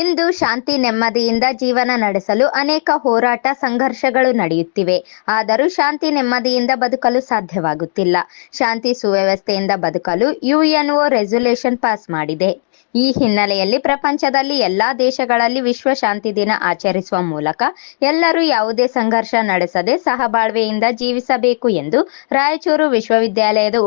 ಇಂದು ಶಾಂತಿ ನೆಮ್ಮದಿಯಿಂದ ಜೀವನ ನಡೆಸಲು ಅನೇಕ ಹೋರಾಟ ಸಂಘರ್ಷಗಳು ನಡೆಯುತ್ತಿವೆ. ಆದರೂ ಶಾಂತಿ ನೆಮ್ಮದಿಯಿಂದ ಬದುಕಲು ಸಾಧ್ಯವಾಗುತ್ತಿಲ್ಲ. ಶಾಂತಿ ಸುವ್ಯವಸ್ಥೆಯಿಂದ ಬದುಕಲು ಯುಎನ್ಒ ರೆಸಲ್ಯೂಷನ್ ಪಾಸ್ ಮಾಡಿದೆ. ಈ ಹಿನ್ನೆಲೆಯಲ್ಲಿ ಪ್ರಪಂಚದಲ್ಲಿ ಎಲ್ಲಾ ದೇಶಗಳಲ್ಲಿ ವಿಶ್ವ ಶಾಂತಿ ದಿನ ಆಚರಿಸುವ ಮೂಲಕ ಎಲ್ಲರೂ ಯಾವುದೇ ಸಂಘರ್ಷ ನಡೆಸದೆ ಸಹಬಾಳ್ವೆಯಿಂದ ಜೀವಿಸಬೇಕು ಎಂದು ರಾಯಚೂರು ವಿಶ್ವವಿದ್ಯಾಲಯದ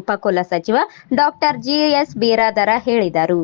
ಉಪಕುಲಸಚಿವ ಡಾಕ್ಟರ್ ಜಿಎಸ್ ಬಿರಾದರ ಹೇಳಿದರು.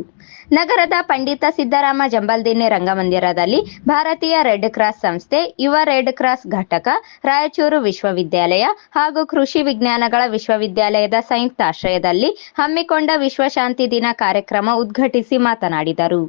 ನಗರದ ಪಂಡಿತ ಸಿದ್ದರಾಮ ಜಂಬಲ್ದಿನ್ನಿ ರಂಗಮಂದಿರದಲ್ಲಿ ಭಾರತೀಯ ರೆಡ್ ಕ್ರಾಸ್ ಸಂಸ್ಥೆ, ಯುವ ರೆಡ್ ಕ್ರಾಸ್ ಘಟಕ, ರಾಯಚೂರು ವಿಶ್ವವಿದ್ಯಾಲಯ ಹಾಗೂ ಕೃಷಿ ವಿಜ್ಞಾನಗಳ ವಿಶ್ವವಿದ್ಯಾಲಯದ ಸಂಯುಕ್ತಾಶ್ರಯದಲ್ಲಿ ಹಮ್ಮಿಕೊಂಡ ವಿಶ್ವ ಶಾಂತಿ ದಿನ ಕಾರ್ಯಕ್ರಮ ಉದ್ಘಾಟಿಸಿ ಮಾತನಾಡಿದರು.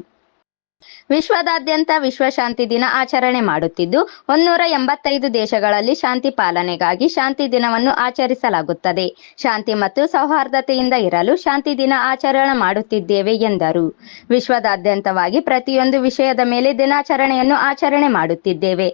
ವಿಶ್ವದಾದ್ಯಂತ ವಿಶ್ವ ಶಾಂತಿ ದಿನ ಆಚರಣೆ ಮಾಡುತ್ತಿದ್ದು 185 ದೇಶಗಳಲ್ಲಿ ಶಾಂತಿ ಪಾಲನೆಗಾಗಿ ಶಾಂತಿ ದಿನವನ್ನು ಆಚರಿಸಲಾಗುತ್ತದೆ. ಶಾಂತಿ ಮತ್ತು ಸೌಹಾರ್ದತೆಯಿಂದ ಇರಲು ಶಾಂತಿ ದಿನ ಆಚರಣೆ ಮಾಡುತ್ತಿದ್ದೇವೆ ಎಂದರು. ವಿಶ್ವದಾದ್ಯಂತವಾಗಿ ಪ್ರತಿಯೊಂದು ವಿಷಯದ ಮೇಲೆ ದಿನಾಚರಣೆಯನ್ನು ಆಚರಣೆ ಮಾಡುತ್ತಿದ್ದೇವೆ.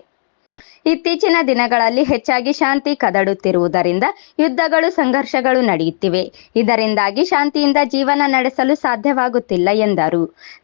ಇತ್ತೀಚಿನ ದಿನಗಳಲ್ಲಿ ಹೆಚ್ಚಾಗಿ ಶಾಂತಿ ಕದಡುತ್ತಿರುವುದರಿಂದ ಯುದ್ಧಗಳು, ಸಂಘರ್ಷಗಳು ನಡೆಯುತ್ತಿವೆ. ಇದರಿಂದಾಗಿ ಶಾಂತಿಯಿಂದ ಜೀವನ ನಡೆಸಲು ಸಾಧ್ಯವಾಗುತ್ತಿಲ್ಲ ಎಂದರು.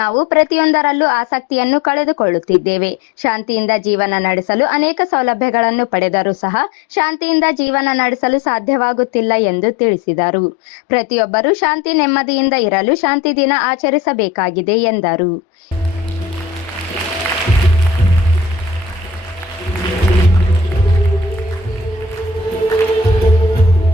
ನಾವು ಪ್ರತಿಯೊಂದರಲ್ಲೂ ಆಸಕ್ತಿಯನ್ನು ಕಳೆದುಕೊಳ್ಳುತ್ತಿದ್ದೇವೆ. ಶಾಂತಿಯಿಂದ ಜೀವನ ನಡೆಸಲು ಅನೇಕ ಸೌಲಭ್ಯಗಳನ್ನು ಪಡೆದರೂ ಸಹ ಶಾಂತಿಯಿಂದ ಜೀವನ ನಡೆಸಲು ಸಾಧ್ಯವಾಗುತ್ತಿಲ್ಲ ಎಂದು ತಿಳಿಸಿದರು. ಪ್ರತಿಯೊಬ್ಬರೂ ಶಾಂತಿ ನೆಮ್ಮದಿಯಿಂದ ಇರಲು ಶಾಂತಿ ದಿನ ಆಚರಿಸಬೇಕಾಗಿದೆ ಎಂದರು.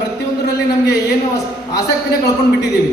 ಪ್ರತಿಯೊಂದರಲ್ಲಿ ನಮಗೆ ಏನು ಆಸಕ್ತಿನೇ ಕಳ್ಕೊಂಡು ಬಿಟ್ಟಿದ್ದೀವಿ.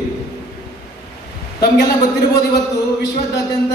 ತಮಗೆಲ್ಲ ಗೊತ್ತಿರಬಹುದು, ಇವತ್ತು ವಿಶ್ವದಾದ್ಯಂತ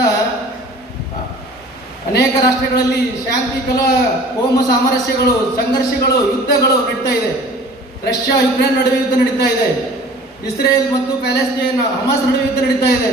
ಅನೇಕ ರಾಷ್ಟ್ರಗಳಲ್ಲಿ ಶಾಂತಿ, ಕೋಮು ಸಾಮರಸ್ಯಗಳು, ಸಂಘರ್ಷಗಳು, ಯುದ್ಧಗಳು ನಡೀತಾ ಇದೆ. ರಷ್ಯಾ ಯುಕ್ರೇನ್ ನಡುವೆ ಯುದ್ಧ ನಡೀತಾ ಇದೆ. ಇಸ್ರೇಲ್ ಮತ್ತು ಪ್ಯಾಲೆಸ್ಟೈನ್ ಹಮಾಸ್ ನಡುವೆ ಯುದ್ಧ ನಡೀತಾ ಇದೆ.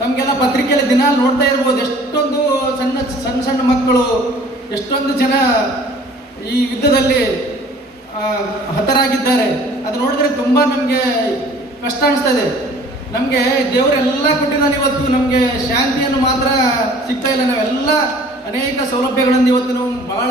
ತಮಗೆಲ್ಲ ಪತ್ರಿಕೆಯಲ್ಲಿ ದಿನ ನೋಡ್ತಾ ಇರ್ಬೋದು, ಎಷ್ಟೊಂದು ಸಣ್ಣ ಸಣ್ಣ ಮಕ್ಕಳು, ಎಷ್ಟೊಂದು ಜನ ಈ ಯುದ್ಧದಲ್ಲಿ ಹತರಾಗಿದ್ದಾರೆ. ಅದು ನೋಡಿದ್ರೆ ತುಂಬ ನಮಗೆ ಕಷ್ಟ ಅನಿಸ್ತಾ ಇದೆ. ನಮಗೆ ದೇವರೆಲ್ಲ ಕೊಟ್ಟಿದ್ದಾನೆ, ಇವತ್ತು ನಮಗೆ ಶಾಂತಿಯನ್ನು ಮಾತ್ರ ಸಿಗ್ತಾ ಇಲ್ಲ. ನಾವೆಲ್ಲ ಅನೇಕ ಸೌಲಭ್ಯಗಳನ್ನು ಇವತ್ತು ನಾವು ಬಹಳ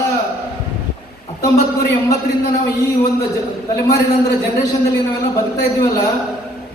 1980ರಿಂದ ನಾವು ಈ ಒಂದು ತಲೆಮಾರಿನ ಅಂದರೆ ಜನರೇಷನ್ದಲ್ಲಿ ನಾವೆಲ್ಲ ಬದುಕ್ತಾ ಇದ್ದೀವಲ್ಲ,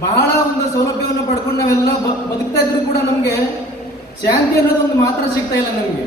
ಬಹಳ ಒಂದು ಸೌಲಭ್ಯವನ್ನು ಪಡ್ಕೊಂಡು ನಾವೆಲ್ಲ ಬದುಕ್ತಾ ಇದ್ರು ಕೂಡ ನಮಗೆ ಶಾಂತಿ ಅನ್ನೋದೊಂದು ಮಾತ್ರ ಸಿಗ್ತಾ ಇಲ್ಲ ನಮಗೆ.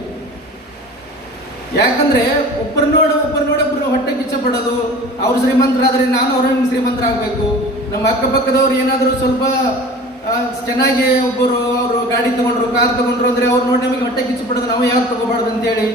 ಯಾಕಂದರೆ ಒಬ್ಬರು ನೋಡಿ ಒಬ್ಬರು ಹೊಟ್ಟೆ ಕಿಚ್ಚ ಪಡೋದು. ಅವ್ರು ಶ್ರೀಮಂತರಾದರೆ ನಾನು ಅವ್ರನ್ನ ಶ್ರೀಮಂತರಾಗಬೇಕು, ನಮ್ಮ ಅಕ್ಕಪಕ್ಕದವ್ರು ಏನಾದರೂ ಸ್ವಲ್ಪ ಚೆನ್ನಾಗಿ ಅವರು ಗಾಡಿ ತೊಗೊಂಡ್ರು, ಕಾರ್ ತೊಗೊಂಡ್ರು ಅಂದರೆ ಅವ್ರು ನೋಡಿ ನಮಗೆ ಹೊಟ್ಟೆ ಕಿಚ್ಚು ಪಡೋದು, ನಾವು ಯಾಕೆ ತೊಗೋಬಾರ್ದು ಅಂತೇಳಿ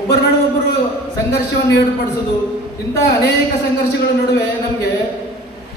ಒಬ್ಬರ ನಡುವೆ ಒಬ್ಬರು ಸಂಘರ್ಷವನ್ನು ಏರ್ಪಡಿಸೋದು. ಇಂಥ ಅನೇಕ ಸಂಘರ್ಷಗಳ ನಡುವೆ ನಮಗೆ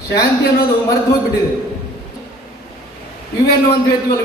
ಶಾಂತಿ ಅನ್ನೋದು ಮರೆತು ಹೋಗಿಬಿಟ್ಟಿದೆ. UN ಅಂತ ಹೇಳ್ತೀವಲ್ಲ,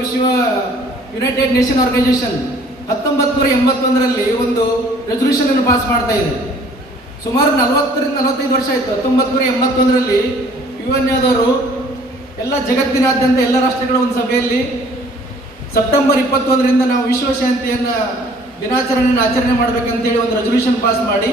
ಯುನೈಟೆಡ್ ನೇಷನ್ ಆರ್ಗನೈಸೇಷನ್ 1981ರಲ್ಲಿ ಒಂದು ರೆಸಲ್ಯೂಷನ್ ಅನ್ನು ಪಾಸ್ ಮಾಡ್ತಾ ಇದೆ. ಸುಮಾರು 40ರಿಂದ 45 ವರ್ಷ ಆಯಿತು. 1981ರಲ್ಲಿ UN ಎಲ್ಲ ಜಗತ್ತಿನಾದ್ಯಂತ ಎಲ್ಲ ರಾಷ್ಟ್ರಗಳ ಒಂದು ಸಭೆಯಲ್ಲಿ ಸೆಪ್ಟೆಂಬರ್ 21ರಿಂದ ನಾವು ವಿಶ್ವ ಶಾಂತಿಯನ್ನು ದಿನಾಚರಣೆಯನ್ನು ಆಚರಣೆ ಮಾಡಬೇಕಂತೇಳಿ ಒಂದು ರೆಸಲ್ಯೂಷನ್ ಪಾಸ್ ಮಾಡಿ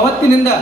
ಅವತ್ತಿನಿಂದ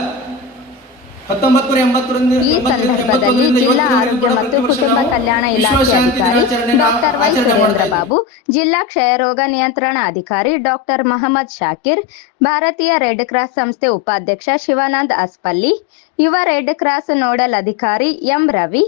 1980ರಿಂದ ಈ ಸಂದರ್ಭದಲ್ಲಿ ಜಿಲ್ಲಾ ಆರೋಗ್ಯ ಮತ್ತು ಕುಟುಂಬ ಕಲ್ಯಾಣ ಇಲಾಖೆ ಅಧಿಕಾರಿ ಡಾಕ್ಟರ್ ವೈ ಸುರೇಂದ್ರ ಬಾಬು, ಜಿಲ್ಲಾ ಕ್ಷಯರೋಗ ನಿಯಂತ್ರಣ ಅಧಿಕಾರಿ ಡಾಕ್ಟರ್ ಮಹಮ್ಮದ್ ಶಾಕಿರ್, ಭಾರತೀಯ ರೆಡ್ ಕ್ರಾಸ್ ಸಂಸ್ಥೆ ಉಪಾಧ್ಯಕ್ಷ ಶಿವಾನಂದ್ ಅಸ್ಪಲ್ಲಿ, ಯುವ ರೆಡ್ ಕ್ರಾಸ್ ನೋಡಲ್ ಅಧಿಕಾರಿ ಎಂ ರವಿ,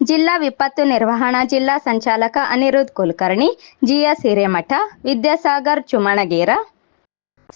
ಜಿಲ್ಲಾ ವಿಪತ್ತು ನಿರ್ವಹಣಾ ಜಿಲ್ಲಾ ಸಂಚಾಲಕ ಅನಿರುದ್ಧ್ ಕುಲಕರ್ಣಿ, ಜಿಎಸ್ ಹಿರೇಮಠ, ವಿದ್ಯಾಸಾಗರ್ ಚುಮಣಗೇರ,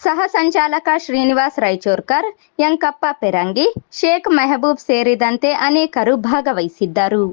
ಸಹ ಸಂಚಾಲಕ ಶ್ರೀನಿವಾಸ್ ರೈಚೂರ್ಕರ್, ಯಂಕಪ್ಪ ಪೆರಂಗಿ, ಶೇಖ್ ಮೆಹಬೂಬ್ ಸೇರಿದಂತೆ ಅನೇಕರು ಭಾಗವಹಿಸಿದ್ದರು.